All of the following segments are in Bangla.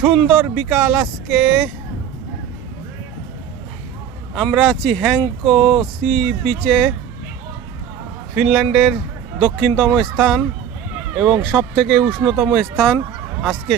সুন্দর বিকাল আজকে। আমরা আছি হ্যাংকো সি বিচে, ফিনল্যান্ডের দক্ষিণতম স্থান এবং সবথেকে উষ্ণতম স্থান। আজকে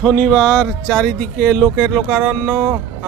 শনিবার, চারিদিকে লোকের লোকারণ্য।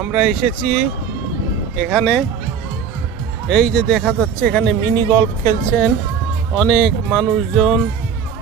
আমরা এসেছি এখানে, এই যে দেখা যাচ্ছে এখানে মিনি গলফ খেলছেন অনেক মানুষজন,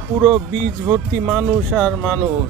পুরো বিচ ভর্তি মানুষ আর মানুষ,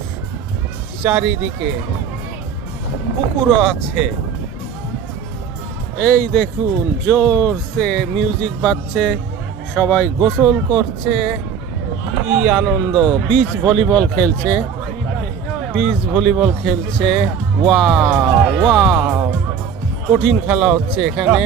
চারিদিকে পুকুরও আছে। এই দেখুন জোরসে মিউজিক বাজছে, সবাই গোসল করছে, কি আনন্দ। বিচ ভলিবল খেলছে, ওয়াও, কঠিন খেলা হচ্ছে এখানে।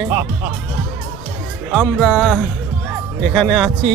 আমরা এখানে আছি,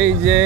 এই যে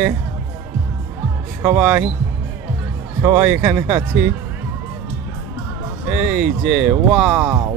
সবাই এখানে আছি, এই যে ওয়াও।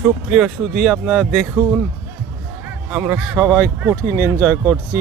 সুপ্রিয় সুধী, আপনারা দেখুন, আমরা সবাই কঠিন এনজয় করছি।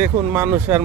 দেখুন মানুষ আর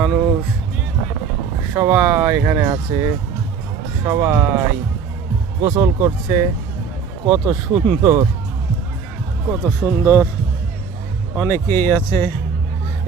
মানুষ, সবাই এখানে আছে, সবাই গোসল করছে। কত সুন্দর, অনেকেই আছে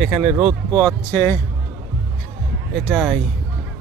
এখানে, রোদ পোয়াচ্ছে। এটাই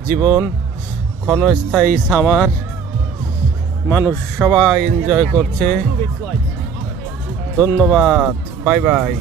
জীবন, ক্ষণস্থায়ী সামার। মানুষ সবাই এনজয় করছে। ধন্যবাদ, বাই বাই।